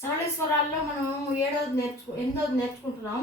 సరళి స్వరాల్లో మనం ఎనిమిదోది నేర్చుకుంటున్నాం.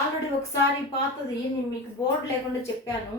ఆల్రెడీ ఒకసారి పాతది నేను మీకు బోర్డు లేకుండా చెప్పాను.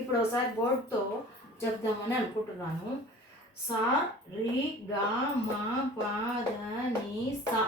ఇప్పుడు ఒకసారి బోర్డుతో చెప్దామని అనుకుంటున్నాను. సా రి గా మా పా ద ని సా.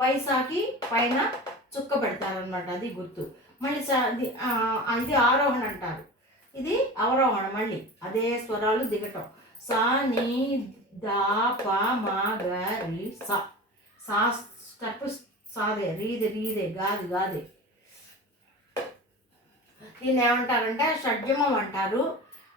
పైసాకి పైన చుక్క పెడతారనమాట, అది గుర్తు. మళ్ళీ ఇది ఆరోహణ అంటారు, ఇది అవరోహణ. మళ్ళీ అదే స్వరాలు దిగటం. సా ని దా పా మా గ రి సా. సా స్టెప్ సాదే, రీదే గాదే. దీన్ని ఏమంటారంటే షడ్జమం అంటారు.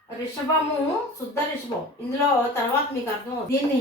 రిషభము శుద్ధ రిషభం. ఇందులో తర్వాత మీకు అర్థం. దీన్ని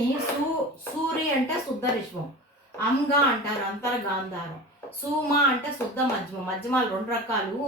సూరి అంటే శుద్ధ రిషభం. అంగా అంటారు అంతర గాంధారం. సూమ అంటే శుద్ధ మధ్యమం. మధ్యమాలు 2 రకాలు,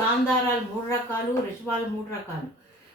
గాంధారాలు 3 రకాలు, రిషభాలు 3 రకాలు.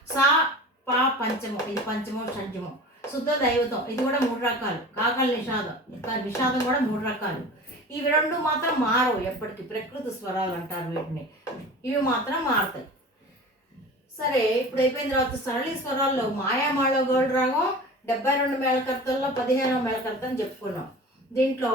సా పా పంచమం, ఇది పంచమం షడ్జమం. శుద్ధ దైవతం, ఇది కూడా 3 రకాలు. కాకల నిషాదం, నిషాదం కూడా 3 రకాలు. ఇవి 2 మాత్రం మారవు ఎప్పటికీ. ప్రకృతి స్వరాలు అంటారు వీటిని. ఇవి మాత్రం మారుతాయి. సరే, ఇప్పుడు అయిపోయిన తర్వాత సరళి స్వరాల్లో మాయామాళ గౌడ రాగం 72 మేళకర్తల్లో 15వ మేళకర్త అని చెప్పుకున్నాం. దీంట్లో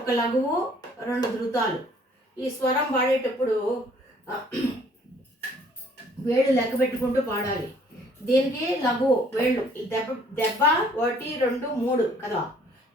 ఒక లఘువు, 2 ధృతాలు. ఈ స్వరం పాడేటప్పుడు వేళ్ళు లెక్క పెట్టుకుంటూ పాడాలి. దీనికి లఘువు వేళ్ళు దెబ్బ 1 2 3 కదా.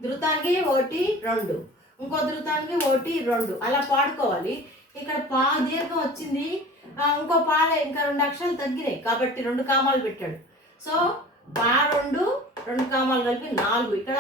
ధృతానికి 1 2, ఇంకో ధృతానికి 1 2 అలా పాడుకోవాలి. ఇక్కడ పా దీర్ఘం వచ్చింది, ఇంకో పాల ఇంకా 2 అక్షరాలు తగ్గినాయి కాబట్టి 2 కామాలు పెట్టాడు. సో పా 2 కామాలు కలిపి 4. ఇక్కడ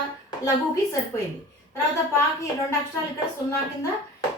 లఘువుకి సరిపోయింది. తర్వాత పాకి 2 అక్షరాలు ఇక్కడ 0 కింద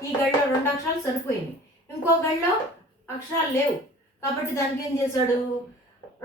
ఈ గడిలో 2 అక్షరాలు సరిపోయింది. ఇంకో గడిలో అక్షరాలు లేవు కాబట్టి దానికి ఏం చేశాడు,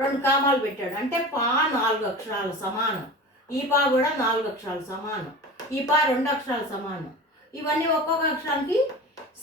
2 కామాలు పెట్టాడు. అంటే పా 4 అక్షరాలు సమానం, ఈ పా కూడా 4 అక్షరాలు సమానం, ఈ పా 2 అక్షరాలు సమానం. ఇవన్నీ ఒక్కొక్క అక్షరానికి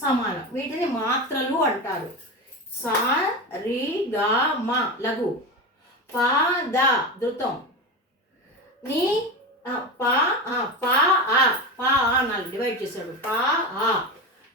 సమానం. వీటిని మాత్రలు అంటారు. సా రి గా మా లఘు, పా ద ధృతం, ని పా పా పా నాలుగు డివైడ్ చేశాడు. పా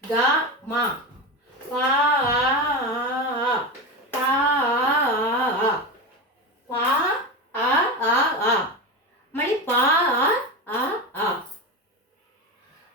గా మా, పా పా పా మళ్ళీ పా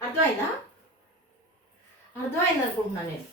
అర్థమైందా? అర్థమైంది అనుకుంటున్నాను నేను.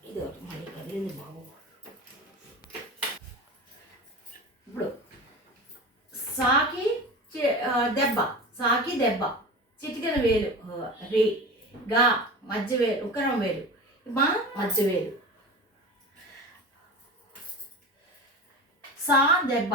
ఇది మళ్ళీ కదిలింది బాబు. ఇప్పుడు సాకి దెబ్బ, చిటికెన వేలు రే, గా మధ్య వేలు, ఉక్కరం వేలు, మా మధ్య వేలు. సా దెబ్బ,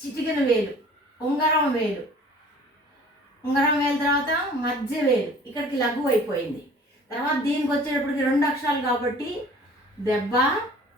చిటికెన వేలు, ఉంగరం వేలు తర్వాత మధ్య వేలు. ఇక్కడికి లఘువు అయిపోయింది. తర్వాత దీనికి వచ్చేటప్పటికి 2 అక్షరాలు కాబట్టి దెబ్బ,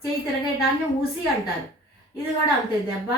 చేయి తిరగేటాన్ని ఊసి అంటారు. ఇది కూడా అంతే, దెబ్బ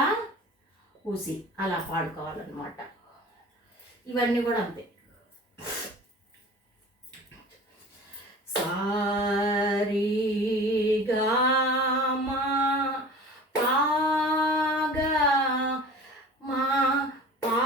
ఊసి అలా పాడుకోవాలన్నమాట. ఇవన్నీ కూడా అంతే. సారీ గా మా పా గా మా పా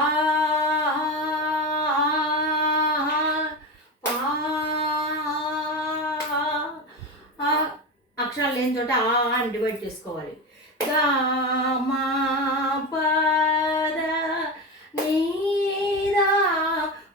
అక్షరాలు లేని చోట అని డివైడ్ చేసుకోవాలి. గా మా పద ని దా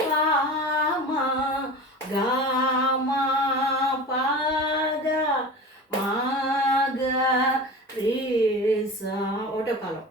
పా మా, గా మా పా గా మా గా రే సా. ఒకటో కాలం.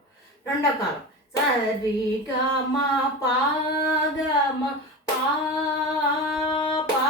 రెండో కాలం సరి గా మా పా గా మా పా పా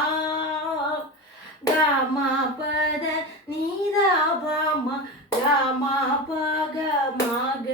గా మా పద ని దా పా మా, గా మా పా గా మా గ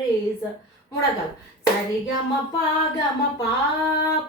రే సా. మూడో కాలం సరి గా మా పా గా మా పా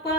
పా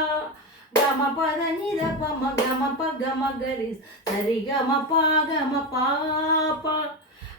గా మా పద ని దా పా మా, గా మా పా గా మా గ రే సరి గా మా పా గా మా పా పా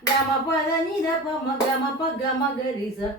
గా మా పద ని దా పా మా, గా మా పా గా మా గ రే సా.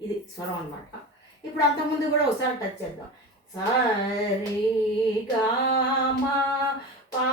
ఇది స్వరం అన్నమాట. ఇప్పుడు అంతకుముందు కూడా ఒకసారి టచ్ చేద్దాం. సరి గా మా పా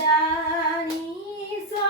దా ని సా,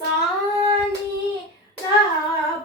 సా ని దా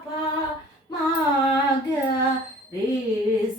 పా మా గ రే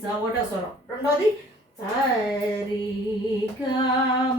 సా. ఒకటో స్వరం. రెండోది సరి గా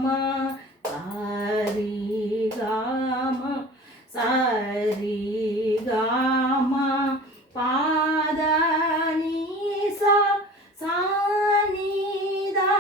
మా, సరి గా మా, సరి గా మా పా దా ని సా, సా ని దా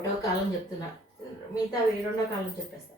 ఒకటో కాలం చెప్తున్నా, మిగతా రెండో కాలం చెప్పేస్తా.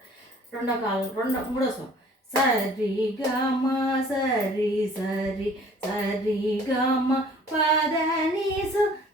మూడో స్వరం సరి గమ సరి సరి సరి గమ పదని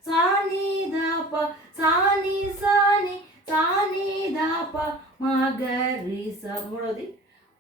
సాని దప సాని సాని సాని దప మగరి స.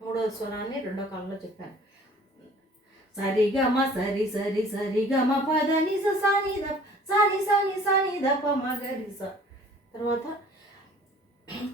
మూడో స్వరాన్ని రెండో కాలంలో చెప్పాను. సరి గమ సరి సరి సరి గమ పదని సాని దప సాని సాని సాని దప మగరి స. తర్వాత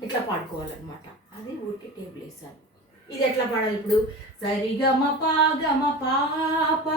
ఇట్లా పాడుకోవాలన్నమాట. అది ఊరికి టేబుల్ వేసాను. ఇది ఎట్లా పాడాలి ఇప్పుడు? సరి గమ ప గమ పాప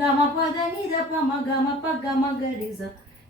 గమ పదని దప మ గమ ప గమ గరి స.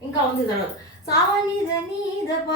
ఇంకా ఉంది తర్వాత సాని దని దప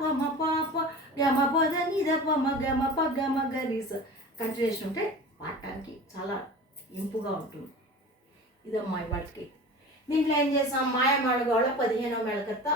ప మ పాప గమ పదని దప మ గమ ప గమ గరి స. కంటిన్యూషన్ ఉంటే పాడటానికి చాలా ఇంపుగా ఉంటుంది. ఇదమ్మా వాటికి. దీంట్లో ఏం చేసాం? మాయ మాడగోళ 15వ మేళకర్త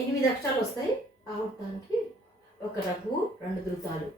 8 అక్షరాలు వస్తాయి. ఆవృతానికి ఒక రఘు 2 ధృతాలు.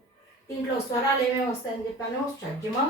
దీంట్లో స్వరాలు ఏమేమి వస్తాయని చెప్పాను? షడ్జమం,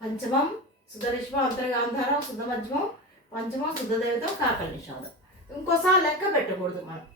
పంచమం, శుద్ధరిషభం, అంతర్గాంధారం, శుద్ధ మధ్యమం, పంచమం, శుద్ధ దైవతం, కాకల నిషాదం. ఇంకోసారి లెక్క పెట్టకూడదు మనం,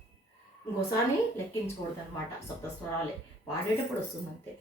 ఇంకోసారి లెక్కించకూడదు అనమాట. సప్త స్వరాలే పాడేటప్పుడు వస్తుంది అంతే.